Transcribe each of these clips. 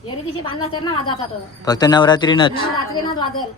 एरी दिवशी बांधला तर ना वाजाचा तो फक्त नवरात्रीनच रात्रीनच वाजल.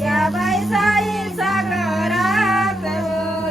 या बाई साई सागरात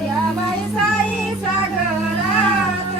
या बाई साई सागरात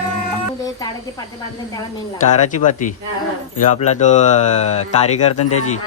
ताराची पाटी बांधले त्याला मेन लागला. ताराची बाती ह्यो आपला तो तारी करतात त्याची.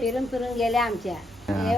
फिरून फिरून गेल्या आमच्या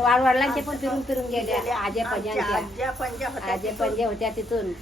वाडवडिलांचे पण फिरून फिरून गेल्या. आजे पंजे होत्या तिथून.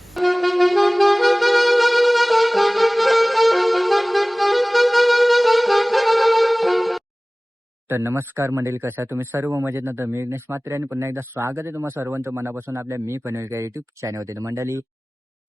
तर नमस्कार मंडळी, कशा तुम्ही सर्व मजेत ना? तर मी विघ्नेश म्हात्रे आणि पुन्हा एकदा स्वागत आहे तुम्हा सर्वांचं मनापासून आपल्या मी पनवेल या युट्यूब चॅनलवरती. मंडळी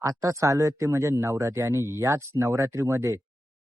आता चालू आहे ते म्हणजे नवरात्री, आणि याच नवरात्रीमध्ये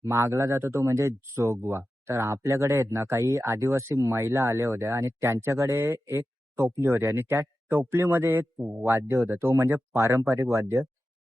मागला जातो तो म्हणजे जोगवा. तर आपल्याकडे आहेत ना काही आदिवासी महिला आल्या होत्या आणि त्यांच्याकडे एक टोपली होती आणि त्या टोपलीमध्ये एक वाद्य होतं, तो म्हणजे पारंपरिक वाद्य.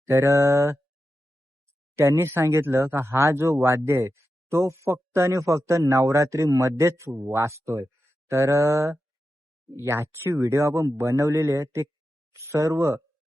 तर त्यांनी सांगितलं का हा जो वाद्य आहे तो फक्त आणि फक्त नवरात्रीमध्येच वाजतोय. तर याची व्हिडिओ आपण बनवलेली आहे. ते सर्व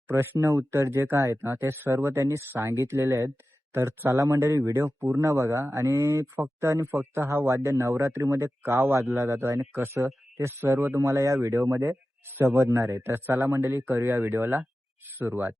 प्रश्न उत्तर जे काय आहेत ना ते सर्व त्यांनी सांगितलेले आहेत. तर चला मंडळी, व्हिडिओ पूर्ण बघा आणि फक्त हा वाद्य नवरात्रीमध्ये का वाजला जातो आणि कसं, ते सर्व तुम्हाला या व्हिडिओमध्ये समजणार आहे. तर चला मंडळी, करूया व्हिडिओला सुरुवात.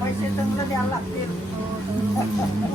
पैसे चांगलं द्यायला लागतील.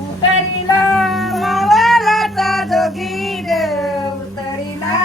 उतरीला मावलाचा जोगीर, उतरीला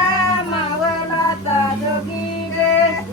मावलाचा जोगीर,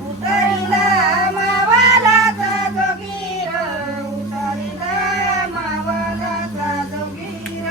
उतरीला मावलाचा जोगीर, उतरीला मावलाचा जोगीर.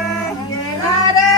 गेला रे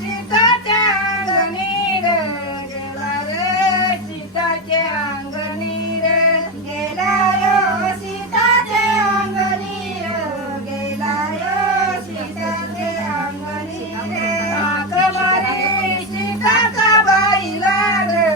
सीताच्या अंगणी रे, गेला रे सीताच्या अंगणी रे, गेला यो सीताच्या अंगणी रे, गेला यो सीताच्या अंगणी रे. आक मारी सीता का बाईला रे,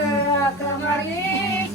आक मारी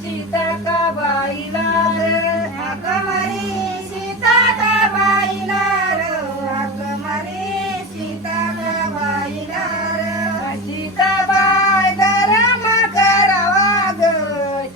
सीता का बाईला रे, आक मारी सीता का बाईला रे, आक मारी सीता का बाईला रे. सीताबाई धर्म करावा ग,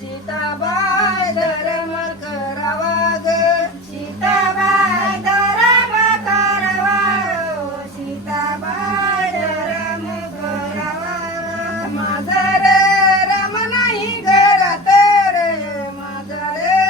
सीताबाई धर्म करावा ग, सीताबाई धर्म करावा ग, सीताबाई धर्म करावा. माझं रे रम नाही घरात रे, माझं रे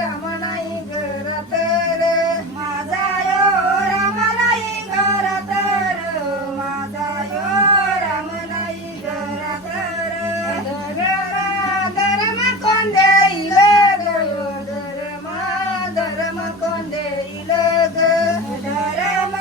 रम नाही घरात रे, माझा यो रम नाही घरात रे, माझा यो रम नाही घरात रे. धर्म कोण देईल ग, धर्म कोण देईल ग, धर्म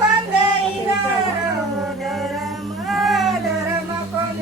कोण देईल ग, धर्म कोण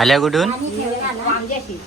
आल्या कुठून? आम्ही ठेवला ना वांग्याची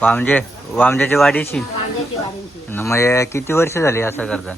वामजाची वाडीची. वांग्याची वाढींची. मग हे किती वर्ष झाली असं करतात?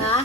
हा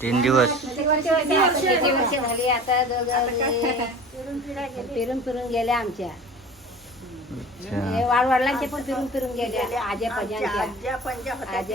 3 दिवस. किती वर्ष झाली आता दोघं फिरून फिरून गेल्या आमच्या. अच्छा. हे वाडवडिलांचे पण फिरून फिरून गेल्या आजे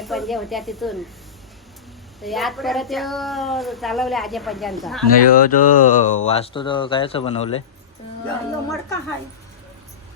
पंजे होत्या तिथून. तर यात परत ह्यो चालवल्या आजे पंजांचा. नाही हो, तो वाचतो तो कायचं बनवलंय?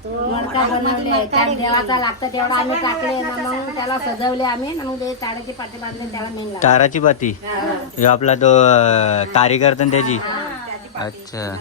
तो मडका बनवले त्यात देवाचा लागतं तेवढा आम्ही टाकले ना मग त्याला सजवले आम्ही ना मग ते ताडाचे पाटे बांधले त्याला मेन लावले. ताराची पाती. ह्यो आपला तो तारी करतात त्याची. अच्छा.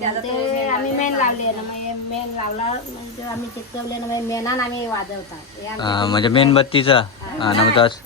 त्याला ते आम्ही मेन लावले ना मग मेन लावला म्हणजे आम्ही चिकटवले ना मग मेनान आम्ही वाजवतात. हे आमच्या हा, म्हणजे मेणबत्तीचा. हा ना, मग तोच.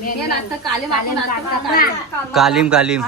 मेन आता कालीम टाकतात ना. कालीम.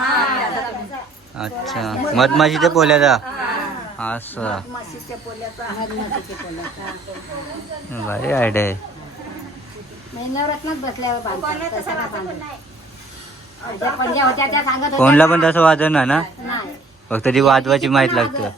अच्छा, मधमाशीच्या पोल्याचा. असं मधमाशीचे पोळ्याचा. भारी आयडिया आहे. नवरत्नात बसल्यावर बांधतात, तसं नाही बांधत. आज्या पंजा होत्या त्या सांगत होत्या कोणला पण तसं वाजवणार ना, नाही. फक्त ती वाजवायची माहित लागतं.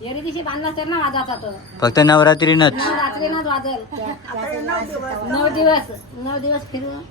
एरी दिवशी बांधला तर ना वाजाचा तो. फक्त नवरात्रीनच. रात्रीनच वाजेल. 9 दिवस फिरून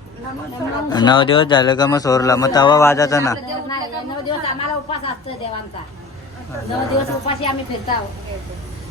9 दिवस झालं का मग सोरला, मग तवा वाजायचा ना. नाही, 9 दिवस आम्हाला उपास असतो देवांचा. 9 दिवस उपाशी आम्ही फिरतो.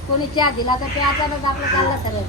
कोणी चहा दिला तर प्यायचा ना तर आपलं चाललं सरळ.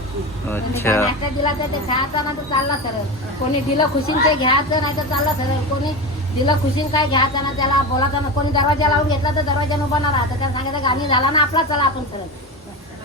कोणी अच्छा. नाश्ता दिला तर ते खायचा ना तर चालला सरळ. कोणी दिलं खुशीन ते घ्यायचं नाही तर चालला सरळ. कोणी दिलं खुशीन काय घ्यायचं ना त्याला बोलायचं ना. कोणी दरवाजा लावून घेतला तर दरवाजाने उभा ना राहतं. त्याला सांगायचं गाणी झाला ना आपला चला आपण सरळ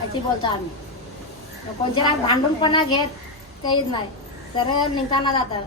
अशी बोलतो आम्ही. कोणच्या नाही भांडून पण नाही घेत काहीच नाही. सरळ निघताना जातात.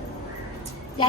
ज्या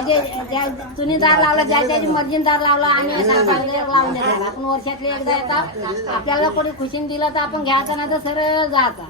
तुम्ही दार लावला ज्याची मर्जीन दार लावला आम्ही लावून देतो. आपण वर्षातले एकदा येतात. आपल्याला कोणी खुशीन दिलं तर आपण घ्यायचं नाही तर सरळ जायचा.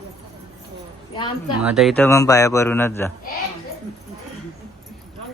हे आमचं मग आता इथं मग पाया परूनच जा.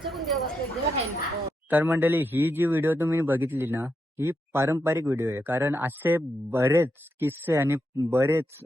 पण देव आहे ना. तर मंडळी, ही जी व्हिडिओ तुम्ही बघितली ना, ही पारंपरिक व्हिडिओ आहे. कारण असे बरेच किस्से आणि बरेच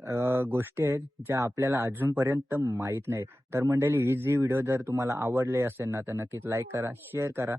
गोष्टी आहेत ज्या आपल्याला अजूनपर्यंत माहीत नाही. तर मंडळी, ही जी व्हिडिओ जर तुम्हाला आवडली असेल ना तर नक्कीच लाईक करा, शेअर करा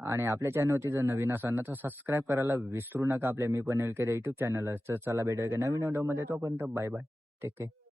आणि आपल्या चॅनलवरती जर नवीन असाल ना तर सबस्क्राईब करायला विसरू नका आपल्या मी पनवेलकर यूट्यूब चॅनलला. तर चला भेटूया एका नवीन व्हिडिओमध्ये. तोपर्यंत बाय बाय, टेक केअर.